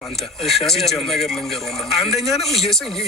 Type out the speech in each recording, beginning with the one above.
አንተ ሲጀምር ነገር ልንገር ወንድም፣ አንደኛ ነው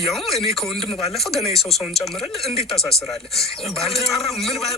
ያውም እኔ ከወንድም ባለፈ ገና የሰው ሰውን ጨምረል እንዴት ታሳስራለህ? ባልተጣራ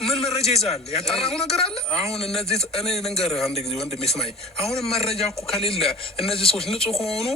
ምን መረጃ ይዛል? ያጣራው ነገር አለ? አሁን እነዚህ እኔ ልንገር አንድ ጊዜ ወንድም ይስማኝ። አሁን መረጃ እኮ ከሌለ እነዚህ ሰዎች ንጹህ ከሆኑ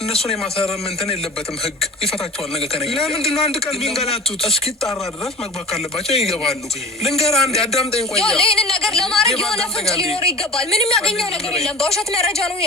እነሱን የማሰረም እንትን የለበትም፣ ህግ ይፈታቸዋል። ነገ ከነገ ለምንድን ነው አንድ ቀን ቢንገላቱት እስኪጣራ ድረስ መግባት ካለባቸው ይገባሉ። ልንገር አንድ አዳምጠኝ። ቆይ ይሄንን ነገር ለማድረግ የሆነ ፍንጭ ሊኖር ይገባል። ምንም ያገኘው ነገር የለም። በውሸት መረጃ ነው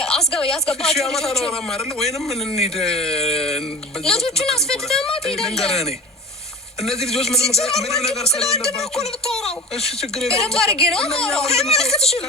ያስገባቸው አይደለ? ወይንም ምን እንሂድ ልጆቹን አስፈትተማ ትሄዳለህ። እነዚህ ልጆች ምንም ነገር ስለሌለባቸው እሺ፣ ችግር የለም። በደንብ አድርጌ ነው የማወራው።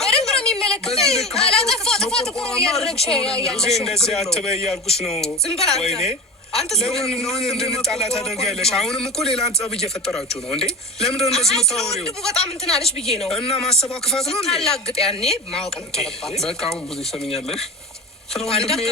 በደንብ ነው የሚመለከተኝ። አላጠፋው ጥፋት እኮ ነው እያደረግሽ ያለሽው። እንደዚህ አትበይ እያልኩሽ ነው። ወይኔ አንተ ለምን እንድንጣላ ታደርጊያለሽ? አሁንም እኮ ሌላ ጸብ እየፈጠራችሁ ነው እንዴ? ለምንድን ነው እንደዚህ የምታወሪው? በጣም እንትን አለሽ ብዬ ነው። እና ማሰቧ ክፋት ነው እንዴ? ታላግጥ ያኔ ማወቅ ነው ተረባለ። በቃ አሁን ብዙ ይሰምኛለሽ። ስለወንድሜ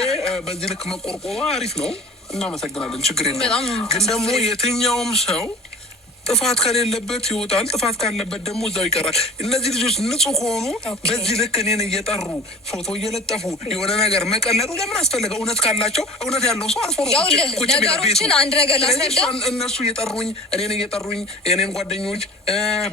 በዚህ ልክ መቆርቆሯ አሪፍ ነው። እናመሰግናለን። ችግር የለም። ግን ደግሞ የትኛውም ሰው ጥፋት ከሌለበት ይወጣል፣ ጥፋት ካለበት ደግሞ እዛው ይቀራል። እነዚህ ልጆች ንጹህ ከሆኑ በዚህ ልክ እኔን እየጠሩ ፎቶ እየለጠፉ የሆነ ነገር መቀለዱ ለምን አስፈለገ? እውነት ካላቸው እውነት ያለው ሰው አርፎ ነው ነገሮችን አንድ ነገር ላስረዳ። እነሱ እየጠሩኝ እኔን እየጠሩኝ የእኔን ጓደኞች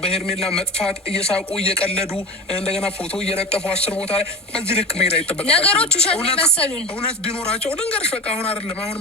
በሄርሜላ መጥፋት እየሳቁ እየቀለዱ እንደገና ፎቶ እየለጠፉ 10 ቦታ ላይ በዚህ ልክ መሄድ አይጠበቅም። ነገሮቹ ውሸት መሰሉን። እውነት ቢኖራቸው ልንገርሽ፣ በቃ አሁን አይደለም አሁን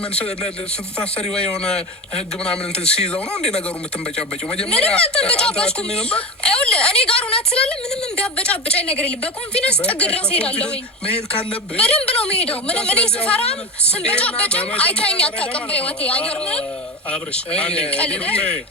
ስትታሰሪ ወይ የሆነ ህግ ምናምን እንትን ሲይዘው ነው እንዴ ነገሩ የምትንበጫ ምንም አልተንበጫበጭኩም። ይኸውልህ እኔ ጋር እውነት ስላለ ምንም ቢያበጫብጫኝ ነገር የለም። በኮንፊደንስ ጥግ ድረስ ሄዳለሁ። መሄድ ካለብህ በደንብ ነው የምሄደው። ምንም እኔ ስፈራም ስንበጫበጭም አይታኝ አታውቅም በህይወቴ። አይገርምህም? አብርሽ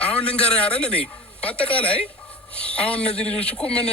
አሁን ልንገርህ አይደል እኔ በአጠቃላይ አሁን እነዚህ ልጆች እኮ ምን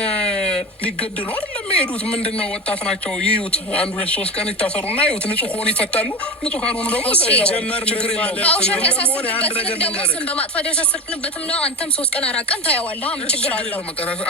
ሊገድሉ አይደለም የሄዱት። ምንድን ነው ወጣት ናቸው። ይዩት፣ 1-2-3 ቀን ይታሰሩና ይዩት። ንጹህ ከሆኑ ይፈታሉ። ንጹህ ካልሆኑ ደግሞ ጀመር ችግር የለውም። በውሸት ያሳሰርክበትንም ደግሞ ስም በማጥፋት ያሳሰርክንበትም ነው። አንተም 3 ቀን 4 ቀን ታየዋለህ። ምን ችግር አለው?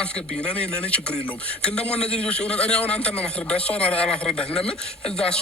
አስገብኝ። ለእኔ ችግር የለውም። ግን ደግሞ እነዚህ ልጆች እውነት እኔ አሁን አንተን ነው ማስረዳት፣ እሷን አላስረዳት። ለምን እዛ እሷ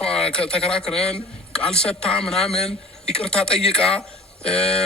ተከራክረን ቃል ሰታ ምናምን ይቅርታ ጠይቃ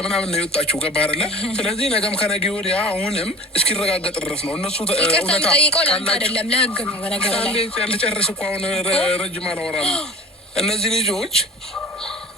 ምናምን ነው የወጣችው። ገባህ አይደለ? ስለዚህ ነገም ከነገ ወዲያ አሁንም እስኪረጋገጥ ድረስ ነው እነሱ ይቅርታ ጠይቀው ለአንተ አይደለም ለህግ ነው። በነገር ላይ ልጨርስ እኮ አሁን ረጅም አላወራም። እነዚህ ልጆች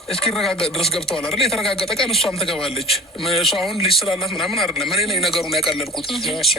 እስኪረጋገጥ ድረስ ገብተዋል አይደል? የተረጋገጠ ቀን እሷም ትገባለች። እሷ አሁን ልጅ ስላላት ምናምን አይደለም። እኔ ነኝ ነገሩን ያቀለልኩት።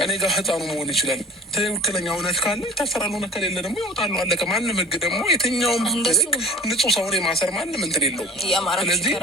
እኔ ጋር ህፃኑ መሆን ይችላል። ትክክለኛ እውነት ካለ ይታሰራሉ፣ እውነት ከሌለ ደግሞ ይወጣሉ። አለቀ። ማንም ህግ ደግሞ የትኛውም ንጹህ ሰውን የማሰር ማንም እንትን የለውም። ስለዚህ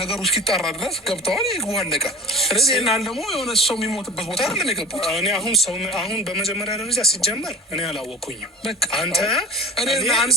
ነገሩ እስኪጣራ ድረስ ገብተዋል፣ ይግቡ፣ አለቀ። ስለዚህ ይህን ደግሞ የሆነ ሰው የሚሞትበት ቦታ አይደለም የገቡት። እኔ አሁን በመጀመሪያ ደረጃ ሲጀመር እኔ አላወኩኝም። በቃ አንተ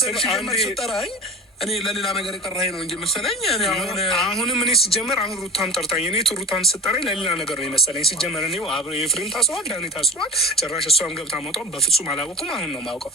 ሲጀመር ስጠራኝ እኔ ለሌላ ነገር የጠራኸኝ ነው እንጂ መሰለኝ። አሁንም እኔ ሲጀመር አሁን ሩታም ጠርታኝ እኔ ሩታም ስጠራኝ ለሌላ ነገር ነው የመሰለኝ። ሲጀመር እኔ ኤፍሬም ታስሯል፣ ዳኒ ታስሯል። ጭራሽ እሷም ገብታ መውጣም በፍጹም አላወኩም። አሁን ነው የማውቀው።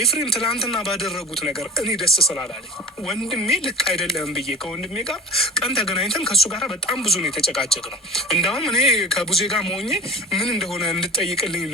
ኤፍሬም ትናንትና ባደረጉት ነገር እኔ ደስ ስላላለኝ ወንድሜ ልክ አይደለም ብዬ ከወንድሜ ጋር ቀን ተገናኝተን ከእሱ ጋር በጣም ብዙ ነው የተጨቃጨቅ ነው። እንዳውም እኔ ከቡዜ ጋር መሆኜ ምን እንደሆነ እንድጠይቅልኝ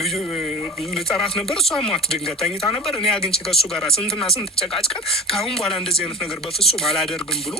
ልጠራት ነበር። እሷ ማት ድንገት ተኝታ ነበር። እኔ አግኝቼ ከእሱ ጋር ስንትና ስንት ተጨቃጭቀን ከአሁን በኋላ እንደዚህ ነገር በፍጹም አላደርግም ብሎ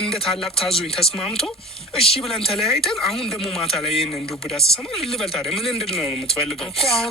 እንደ ታላቅ ታዞኝ ተስማምቶ እሺ ብለን ተለያይተን አሁን ደግሞ ማታ ላይ ይሄንን ዱብዳ ስሰማ ልበል ታዲያ ምን እንድል ነው የምትፈልገው?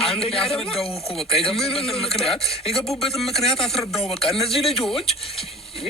አንደኛ አስረዳው እኮ በቃ የገቡበትን ምክንያት አስረዳው። በቃ እነዚህ ልጆች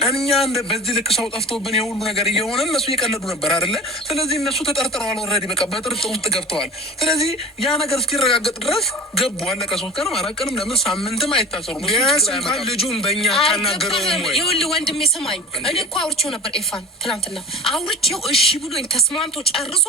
እኛ በዚህ ልክ ሰው ጠፍቶብን የሁሉ ነገር እየሆነ እነሱ እየቀለዱ ነበር አይደለ? ስለዚህ እነሱ ተጠርጥረዋል። ኦልሬዲ በቃ በጥርጥር ውስጥ ገብተዋል። ስለዚህ ያ ነገር እስኪረጋገጥ ድረስ ገቡ። አለቀ። 3 ቀንም 4 ቀንም ለምን ሳምንትም አይታሰሩም? ቢያንስ እንኳን ልጁን በእኛ አታናገረውም ወይ? ይኸውልህ ወንድሜ ስማኝ፣ እኔ እኮ አውርቼው ነበር ኤፋን ትናንትና አውርቼው እሺ ብሎኝ ተስማምቶ ጨርሶ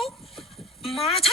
ማታ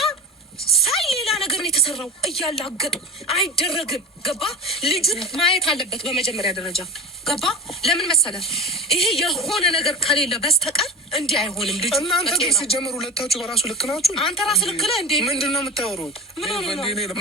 ሳይ ሌላ ነገር ነው የተሰራው። እያላገጡ አይደረግም። ገባ? ልጁ ማየት አለበት በመጀመሪያ ደረጃ። ገባ? ለምን መሰለህ? ይሄ የሆነ ነገር ከሌለ በስተቀር እንዲህ አይሆንም። ልጁ እናንተ ግን ሲጀምሩ ሁለታችሁ በራሱ ልክ ናችሁ። አንተ ራስህ ልክ ነህ እንዴ? ምንድነው የምታወሩት?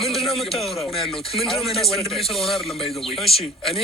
ምንድነው የምታወራው? ምንድነው ወንድሜ ስለሆነ አይደለም ባይዘው። እሺ እኔ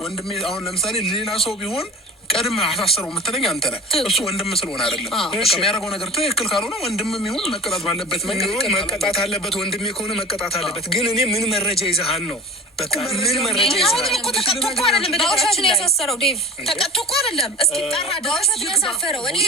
ወንድሜ አሁን ለምሳሌ ሌላ ሰው ቢሆን ቀድመ አሳሰረው የምትለኝ አንተ ነህ። እሱ ወንድም ስለሆነ አይደለም። የሚያደርገው ነገር ትክክል ካልሆነ ወንድምም ይሁን መቀጣት ባለበት መንገድ መቀጣት አለበት። ወንድሜ ከሆነ መቀጣት አለበት። ግን እኔ ምን መረጃ ይዘሃል ነው በቃ ምን መረጃ አሁን እኮ ተቀጥቶ እኮ አይደለም በውሸት ነው ያሳሰረው ዴቭ። ተቀጥቶ እኮ አይደለም እስኪጣራ በውሸት ነው ያሳፈረው። እኔ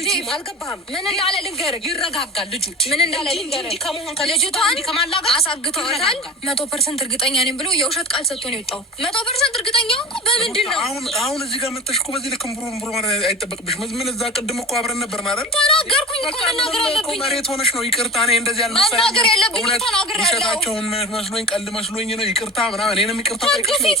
ዴቭ አልገባህም። ምን እንዳለ ልንገርህ። ይረጋጋል ልጁ ምን እንዳለ ልንገርህ። ከመሆን ልጅቷን ከማላጋት አሳግተዋታል። 100% እርግጠኛ ነኝ ብሎ የውሸት ቃል ሰጥቶ ነው የወጣው። 100% እርግጠኛ እኮ በምንድን ነው? አሁን እዚህ ጋር መጥተሽ እኮ በዚህ ልክ ምብሮ ማለት አይጠበቅብሽም። ምን እዛ ቅድም እኮ አብረን ነበርን አይደል? ተናገርኩኝ እኮ መናገር አለብኝ። መሬት ሆነሽ ነው ይቅርታ። እኔ እንደዚህ መናገር ያለብኝ ተናግሬያለሁ። ውሸታቸውን መስሎኝ ቀልድ መስሎኝ ነው ይቅርታ ምናምን። እኔንም ይቅርታ ፊት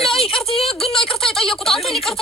ነው ይቅርታ ግን ነው ይቅርታ የጠየቁት። አንተን ይቅርታ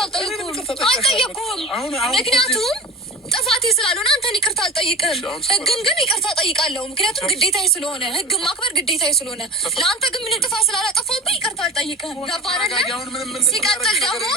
አልጠየቁም። ምክንያቱም ጥፋቴ ስላልሆነ አንተን ይቅርታ አልጠይቅም። ህግን ግን ይቅርታ ጠይቃለሁ። ምክንያቱም ግዴታዬ ስለሆነ ህግን ማክበር ግዴታዬ ስለሆነ። ለአንተ ግን ምንም ጥፋት ስላላጠፋሁብኝ ይቅርታ አልጠይቅም። ገባህ አይደል? ሲቀጥል ደግሞ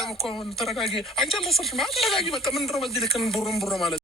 ተረጋጊ። አንቺ አልተሰርሽም። ተረጋጊ። በቃ ምንድን ነው በዚህ ልክ ቡሮ ማለት